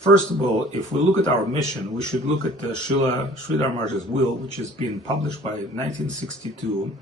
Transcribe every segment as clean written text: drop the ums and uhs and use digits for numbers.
First of all, if we look at our mission, we should look at the Srila Sridhar Maharaj's will, which has been published by 1962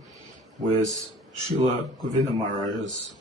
with Srila Govinda Maharaj's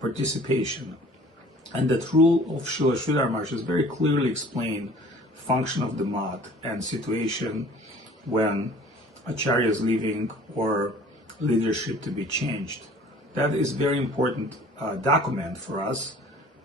participation. And that rule of Srila Sridhar Maharaj is very clearly explained function of the mat and situation when Acharya is leaving or leadership to be changed. That is very important document for us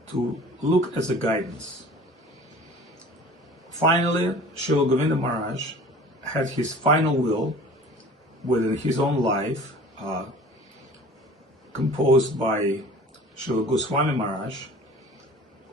to look as a guidance. Finally, Srila Govinda Maharaj had his final will within his own life, composed by Srila Goswami Maharaj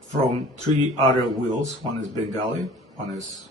from three other wills. One is Bengali, one is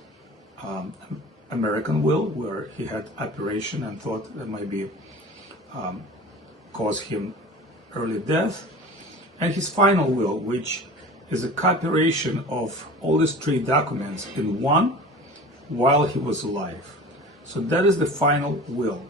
American will, where he had aberration and thought that might be cause him early death, and his final will, which is a cooperation of all these three documents in one while he was alive. So that is the final will.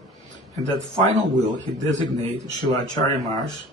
And that final will, he designates Srila Acharya Maharaj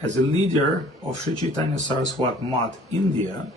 as a leader of Sri Chaitanya Saraswat Math India,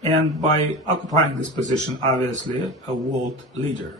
and by occupying this position, obviously, a world leader.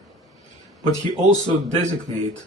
But he also designates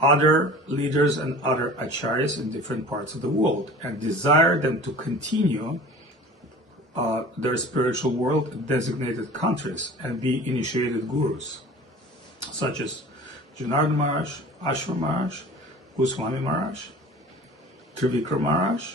other leaders and other acharyas in different parts of the world and desire them to continue their spiritual world in designated countries and be initiated gurus, such as Janardhan Maharaj, Ashwa Maharaj, Goswami Maharaj, Trivikram Maharaj,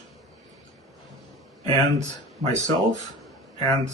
and myself, and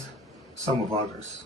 some of others.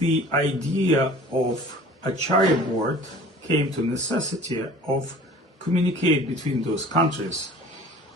The idea of Acharya board came to necessity of communicate between those countries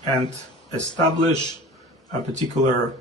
and establish a particular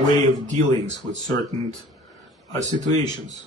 way of dealings with certain situations.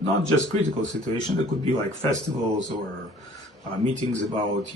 Not just critical situations, there could be like festivals or meetings about,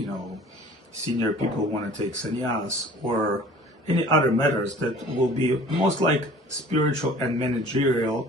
senior people want to take sannyas, or any other matters that will be most like spiritual and managerial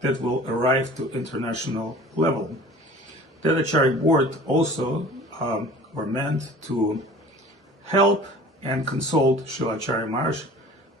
that will arrive to international level. That Acharya board also were meant to help and consult Srila Acharya Maharaj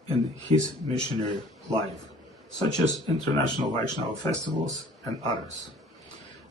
in his missionary life, such as international Vaishnava festivals and others.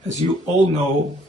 As you all know,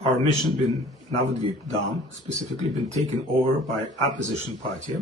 our mission been Navadvip Dham, specifically been taken over by opposition party.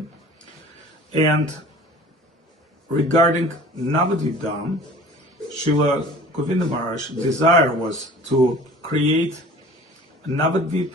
And regarding Navadvip Dham, Srila Govinda Maharaj's desire was to create a Navadvip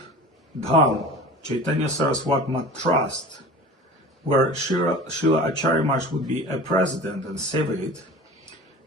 Dham, Chaitanya Saraswat Math Trust, where Srila Acharya Maharaj would be a president and Sevait,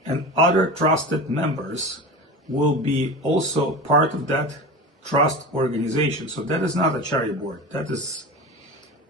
and other trusted members will be also part of that trust organization. So that is not Acharya board. That is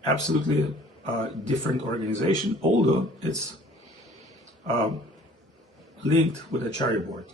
absolutely a different organization, although it's linked with Acharya board.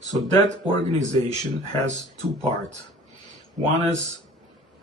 So that organization has two parts. One is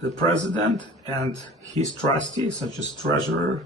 the president and his trustees, such as treasurer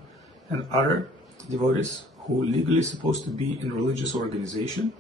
and other devotees who legally supposed to be in religious organization,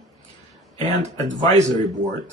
and advisory board,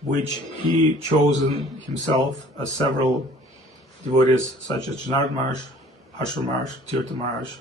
which he chosen himself as several devotees such as Janardhan Maharaj, Ashwa Maharaj, Tirtha Maharaj,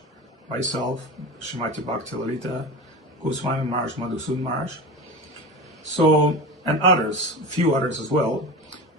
myself, Srimati Bhakti Lalita, Goswami Maharaj, Madhusudan Maharaj, so, and others, few others as well.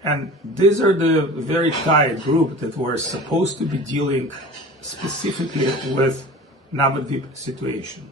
And these are the very tight group that were supposed to be dealing specifically with Navadvip situation.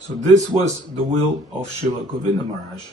So this was the will of Srila Govinda Maharaj.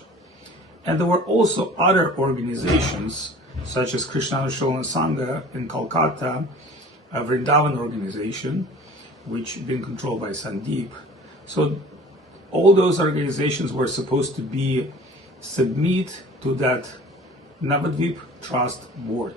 And there were also other organizations, such as Krishnanusholana Sangha in Kolkata, a Vrindavan organization, which been controlled by Sandeep. So all those organizations were supposed to be submit to that Navadvip Trust Board.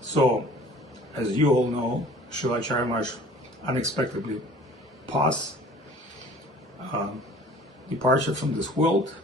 So, as you all know, Srila Acharya Maharaj unexpectedly passed, departure from this world,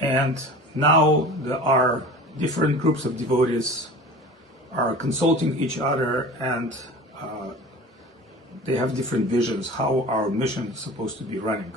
and now there are different groups of devotees are consulting each other, and they have different visions how our mission is supposed to be running.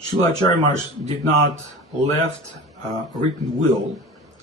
Srila Acharya Maharaj did not left a written will,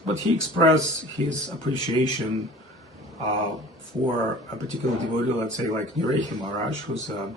but he expressed his appreciation for a particular devotee, let's say like Nirehi Maharaj, who's an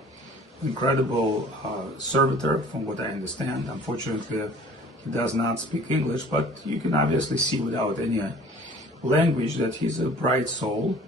incredible servitor, from what I understand. Unfortunately, he does not speak English, but you can obviously see without any language that he's a bright soul.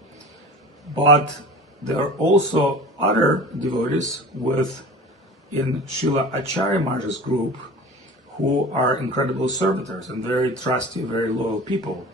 But there are also other devotees in Srila Acharya Maharaj's group who are incredible servitors and very trusty, very loyal people.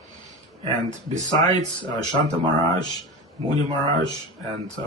And besides Shanta Maharaj, Muni Maharaj, and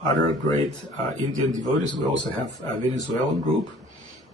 other great Indian devotees, we also have a Venezuelan group,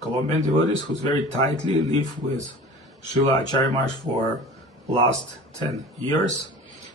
Colombian devotees, who very tightly live with Srila Acharya Maharaj for last 10 years.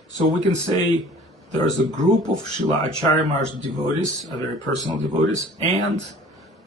So we can say there's a group of Srila Acharya Maharaj devotees, very personal devotees, and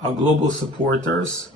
global supporters,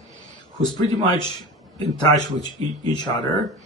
who's pretty much in touch with each other.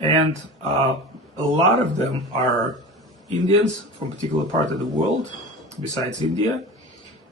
And a lot of them are Indians from a particular part of the world, besides India,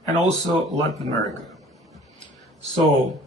and also Latin America. So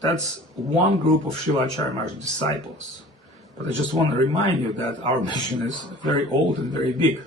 that's one group of Srila Acharya Maharaj disciples. But I just want to remind you that our mission is very old and very big.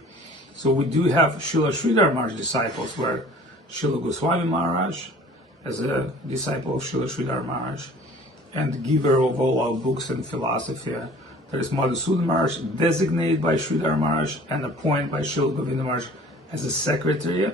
So we do have Srila Sridhar Maharaj disciples, where Srila Goswami Maharaj, as a disciple of Srila Sridhar Maharaj, and giver of all our books and philosophy. There is Madhusudan Maharaj, designated by Sridhar Maharaj and appointed by Srila Govinda Maharaj as a secretary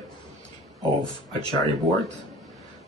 of Acharya board.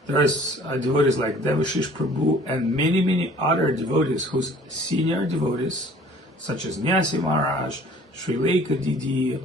There is devotees like Devashish Prabhu and many, many other devotees whose senior devotees, such as Nyasi Maharaj, Sri Lekha Didi,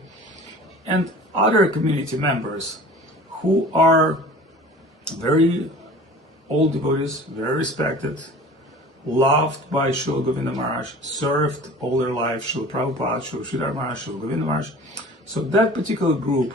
and other community members who are very old devotees, very respected, loved by Srila Govinda Maharaj, served all their life, Srila Prabhupada, Srila Sridhar Maharaj, Srila Govinda Maharaj. So that particular group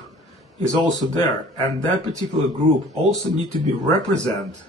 is also there, and that particular group also need to be represented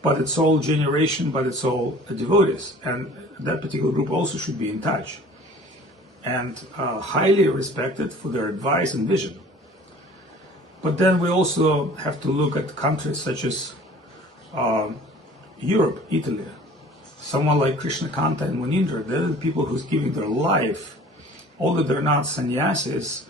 by its whole generation, by its whole devotees, and that particular group also should be in touch and highly respected for their advice and vision. But then we also have to look at countries such as Europe, Italy. Someone like Krishnakanta and Munindra, they're the people who's giving their life, although they're not sannyasis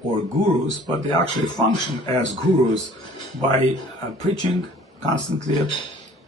or gurus, but they actually function as gurus by preaching constantly,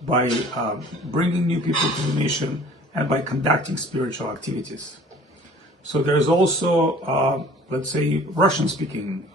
by bringing new people to the mission, and by conducting spiritual activities. So there's also, let's say, Russian-speaking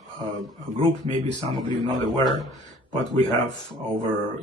group. Maybe some of you are not aware, but we have over,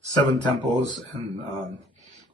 7 temples in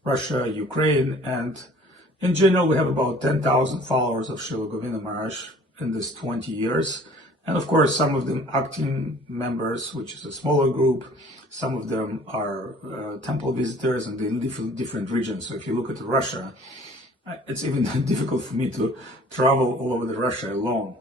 Russia, Ukraine, and in general we have about 10,000 followers of Srila Govinda Maharaj in this 20 years. And of course, some of them acting members, which is a smaller group. Some of them are temple visitors, and they live in different regions. So if you look at Russia, it's even difficult for me to travel all over the Russia alone.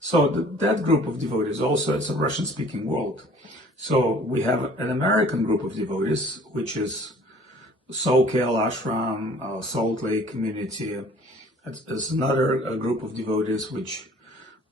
So that group of devotees also, it's a Russian-speaking world. So we have an American group of devotees, which is SoCal Ashram, Salt Lake community. It's another group of devotees which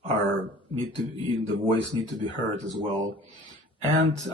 the voice need to be heard as well, and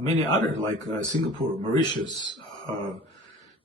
many other like Singapore, Mauritius,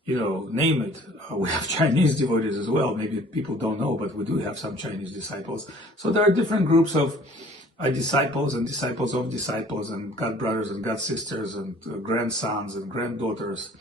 name it. We have Chinese devotees as well. Maybe people don't know, but we do have some Chinese disciples. So there are different groups of disciples and disciples of disciples, and god brothers and god sisters, and grandsons and granddaughters.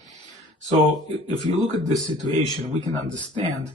So if you look at this situation, we can understand,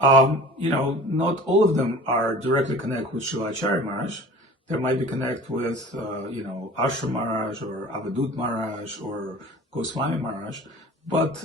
not all of them are directly connected with Srila Acharya Maharaj. There might be connect with, Ashram Maharaj or Avadut Maharaj or Goswami Maharaj, but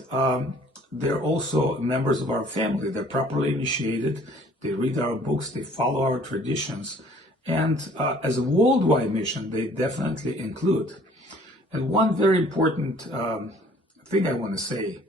they're also members of our family. They're properly initiated. They read our books. They follow our traditions. And as a worldwide mission, they definitely include. And one very important thing I want to say,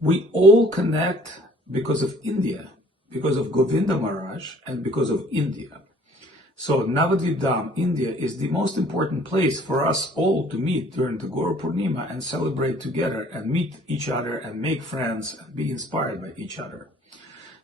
we all connect because of India, because of Govinda Maharaj, and because of India. So Navadvip Dham, India, is the most important place for us all to meet during the Guru Purnima and celebrate together and meet each other and make friends and be inspired by each other.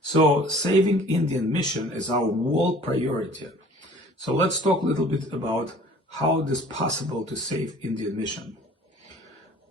So saving Indian mission is our world priority. So let's talk a little bit about how it is possible to save Indian mission.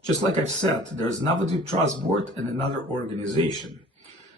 Just like I've said, there's Navadvip Trust Board and another organization.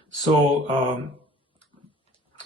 So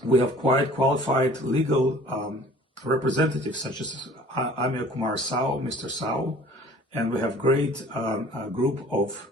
we have quite qualified legal representatives such as Amir Kumar Sao, Mr. Sao, and we have great group of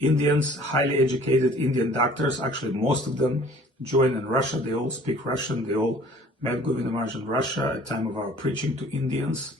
Indians, highly educated Indian doctors. Actually, most of them joined in Russia. They all speak Russian. They all met Govinda Maharaj in Russia at the time of our preaching to Indians.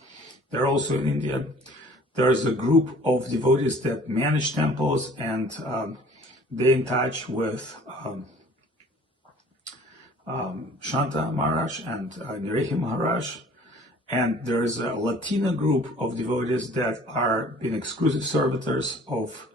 They're also in India. There's a group of devotees that manage temples, and they're in touch with Shanta Maharaj and Nirehi Maharaj. And there's a Latina group of devotees that are being exclusive servitors of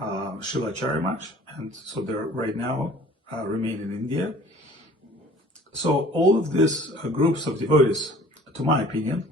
Srila Acharya Maharaj, and so they're right now remain in India. So all of these groups of devotees, to my opinion,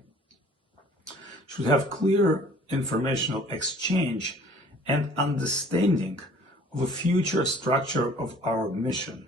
should have clear informational exchange and understanding of a future structure of our mission.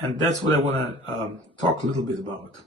And that's what I want to talk a little bit about.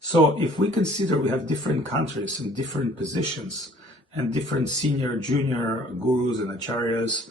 So if we consider we have different countries and different positions and different senior, junior gurus and acharyas,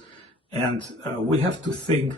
and we have to think,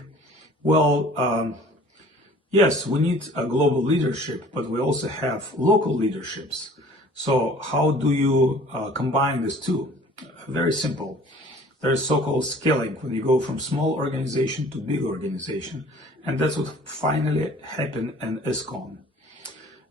well, yes, we need a global leadership, but we also have local leaderships. So how do you combine these two? Very simple. There's so-called scaling, when you go from small organization to big organization. And that's what finally happened in ISKCON.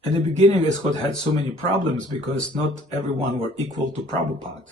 In the beginning, ISKCON had so many problems because not everyone were equal to Prabhupada.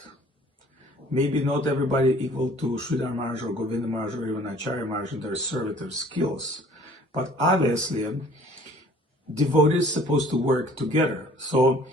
Maybe not everybody equal to Sridhar Maharaj or Govinda Maharaj or even Acharya Maharaj in their servitor skills. But obviously, devotees supposed to work together. So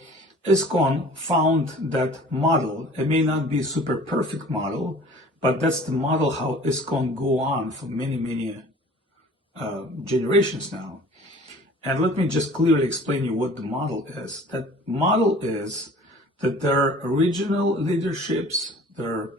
ISKCON found that model. It may not be a super perfect model, but that's the model how ISKCON go on for many, many generations now. And let me just clearly explain you what the model is. That model is that there are original leaderships, there are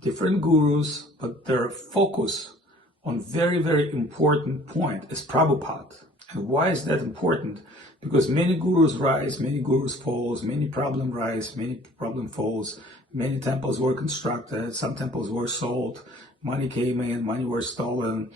different gurus, but their focus on very, very important point is Prabhupada. And why is that important? Because many gurus rise, many gurus falls, many problem rise, many problem falls, many temples were constructed, some temples were sold, money came in, money were stolen,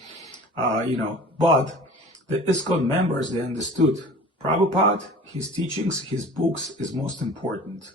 but the ISKCON members, they understood Prabhupada, his teachings, his books is most important.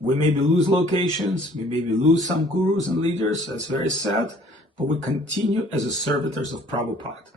We maybe lose locations, we maybe lose some gurus and leaders, that's very sad, but we continue as the servitors of Prabhupada.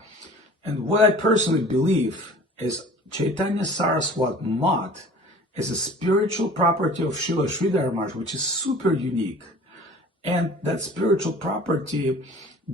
And what I personally believe is Chaitanya Saraswat Math is a spiritual property of Srila Sridhar Maharaj, which is super unique. And that spiritual property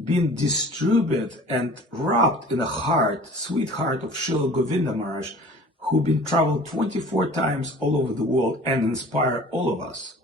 being distributed and wrapped in the heart, sweet heart of Srila Govinda Maharaj, who been traveled 24 times all over the world and inspire all of us.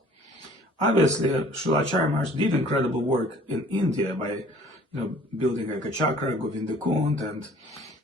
Obviously, Srila Acharya Maharaj did incredible work in India by building Ekachakra, Govinda Kund, and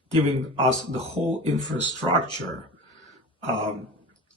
giving us the whole infrastructure,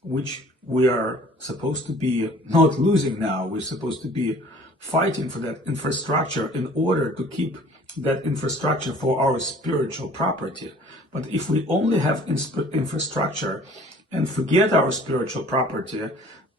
which we are supposed to be not losing now. We're supposed to be fighting for that infrastructure in order to keep that infrastructure for our spiritual property. But if we only have infrastructure and forget our spiritual property,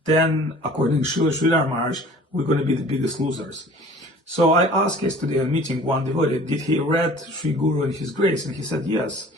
then according to Srila Sridhar Maharaj, we're going to be the biggest losers. So I asked yesterday in a meeting one devotee, did he read Sri Guru and His Grace? And he said yes.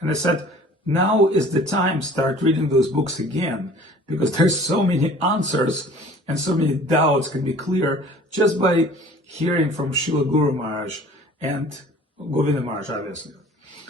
And I said, now is the time start reading those books again, because there's so many answers and so many doubts can be clear just by hearing from Srila Guru Maharaj and Govinda Maharaj, obviously.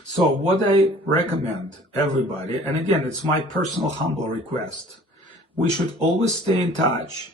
So what I recommend everybody, and again, it's my personal humble request, we should always stay in touch.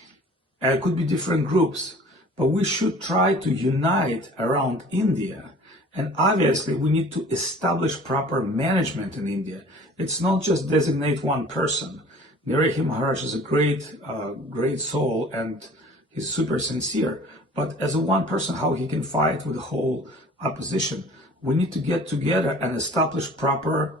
It could be different groups, but we should try to unite around India. And obviously, we need to establish proper management in India. It's not just designate one person. Nirehi Maharaj is a great soul, and he's super sincere. But as a one person, how he can fight with the whole opposition? We need to get together and establish proper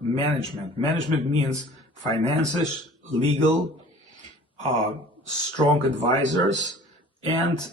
management. Management means finances, legal, strong advisors, and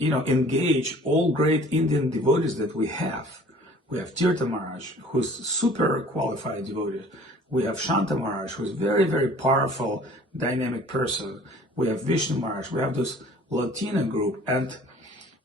engage all great Indian devotees that we have. We have Tirtha Maharaj, who's super qualified devotee. We have Shanta Maharaj, who's very, very powerful, dynamic person. We have Vishnu Maharaj. We have this Latina group. And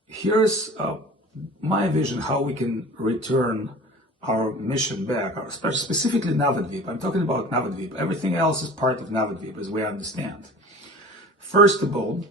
here's my vision how we can return our mission back, specifically Navadvip. I'm talking about Navadvip. Everything else is part of Navadvip, as we understand. First of all,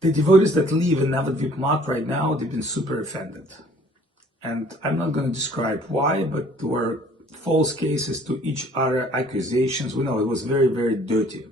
the devotees that live in Navadvip Mat right now, they've been super offended. And I'm not going to describe why, but there were false cases to each other, accusations. We know it was very, very dirty.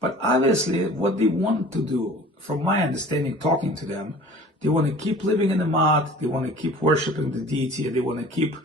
But obviously, what they want to do, from my understanding, talking to them, they want to keep living in the mat, they want to keep worshiping the deity, they want to keep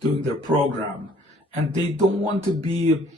doing their program. And they don't want to be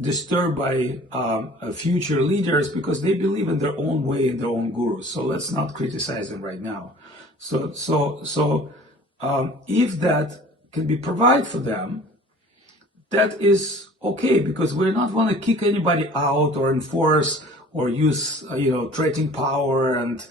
disturbed by future leaders because they believe in their own way, in their own gurus. So let's not criticize them right now. If that can be provided for them, that is okay, because we're not want to kick anybody out or enforce or use, threatening power and,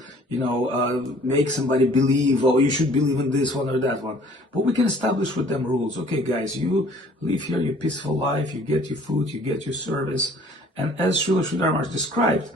make somebody believe, oh, you should believe in this one or that one. But we can establish with them rules. Okay, guys, you live here your peaceful life, you get your food, you get your service. And as Srila Sridhar Maharaj described,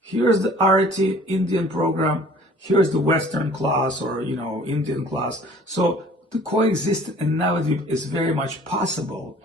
here's the Arati Indian program, here's the Western class or, Indian class. So to coexist in Navadvip is very much possible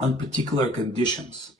on particular conditions.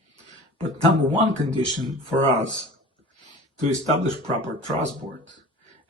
But number one condition for us to establish proper trust board.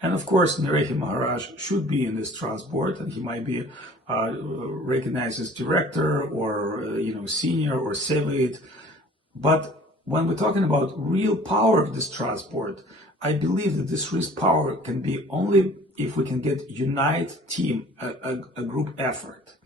And of course, Nirehi Maharaj should be in this trust board, and he might be recognized as director or, senior or Sevaid. But when we're talking about real power of this trust board, I believe that this real power can be only if we can get unite team, a group effort.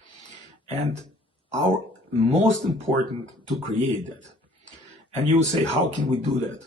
And our most important to create that. And you will say, how can we do that?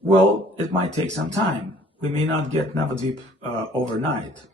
Well, it might take some time. We may not get Navadvip overnight.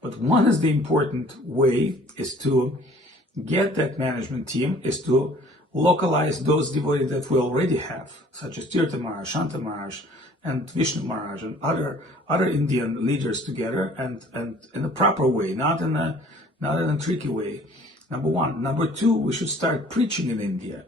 But one is the important way is to get that management team, is to localize those devotees that we already have, such as Tirtha Maharaj, Shanta Maharaj, and Vishnu Maharaj, and other Indian leaders together, and in a proper way, not in a tricky way. Number one. Number two, we should start preaching in India.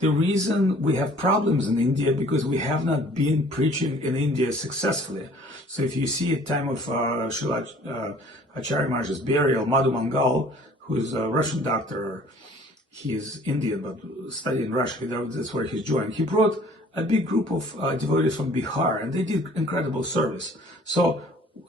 The reason we have problems in India because we have not been preaching in India successfully. So if you see at time of Srila Acharya Maharaj's burial, Madhu Mangal, who's a Russian doctor, he is Indian but studied in Russia, that's where he's joined. He brought a big group of devotees from Bihar, and they did incredible service. So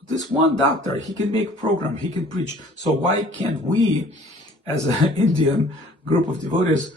this one doctor, he can make a program, he can preach. So why can't we, as an Indian group of devotees,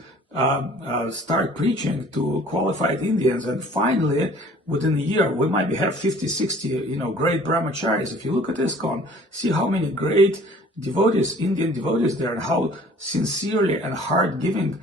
start preaching to qualified Indians? And finally, within a year, we might have 50, 60, great brahmacharis. If you look at ISKCON, see how many great devotees, Indian devotees there, and how sincerely and hard-giving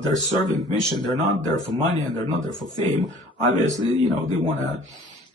they're serving mission. They're not there for money and they're not there for fame. Obviously, they want to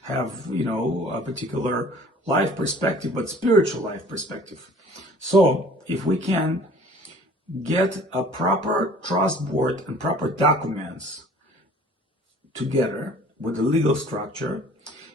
have, a particular life perspective, but spiritual life perspective. So if we can get a proper trust board and proper documents together with the legal structure,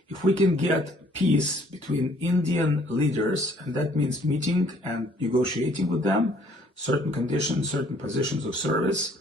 if we can get peace between Indian leaders, and that means meeting and negotiating with them, certain conditions, certain positions of service,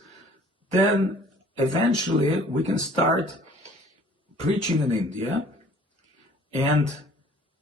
then eventually we can start preaching in India and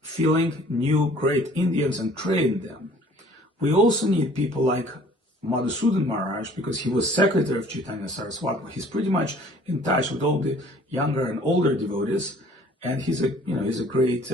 filling new great Indians and train them. We also need people like Madhusudan Maharaj, because he was secretary of Chaitanya Saraswati. He's pretty much in touch with all the younger and older devotees, and he's a great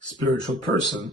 spiritual person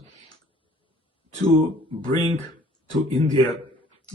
to bring to India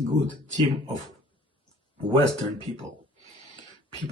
good team of Western people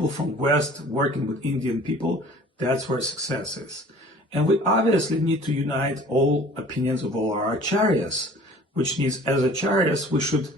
from West working with Indian people. That's where success is. And we obviously need to unite all opinions of all our acharyas, which means as acharyas, we should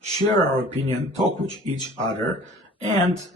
share our opinion, talk with each other, and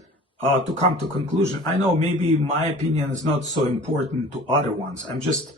to come to conclusion. I know maybe my opinion is not so important to other ones. I'm just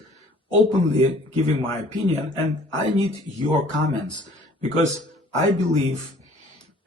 openly giving my opinion, and I need your comments, because I believe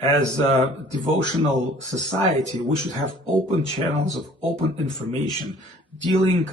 as a devotional society, we should have open channels of open information. Dealing,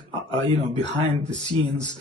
behind the scenes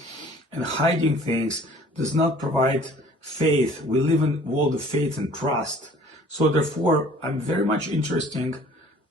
and hiding things does not provide faith. We live in a world of faith and trust. So therefore, I'm very much interested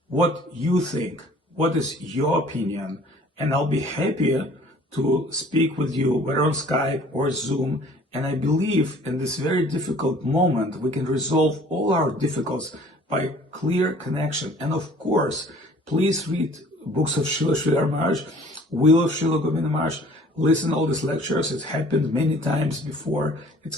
what you think, what is your opinion, and I'll be happy to speak with you, whether on Skype or Zoom, And I believe in this very difficult moment, we can resolve all our difficulties by clear connection. And of course, please read books of Srila Sridhar Maharaj, Will of Srila Govinda Maharaj, listen to all these lectures. It happened many times before. It's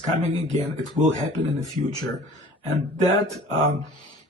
coming again. It will happen in the future. And that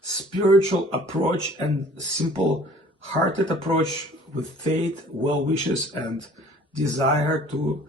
spiritual approach and simple-hearted approach with faith, well wishes, and desire to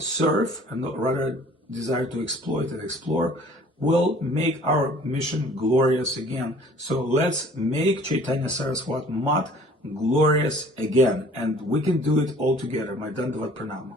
serve, and rather desire to exploit and explore, will make our mission glorious again. So let's make Chaitanya Saraswat Math glorious again, and we can do it all together. My Dandavat Pranam.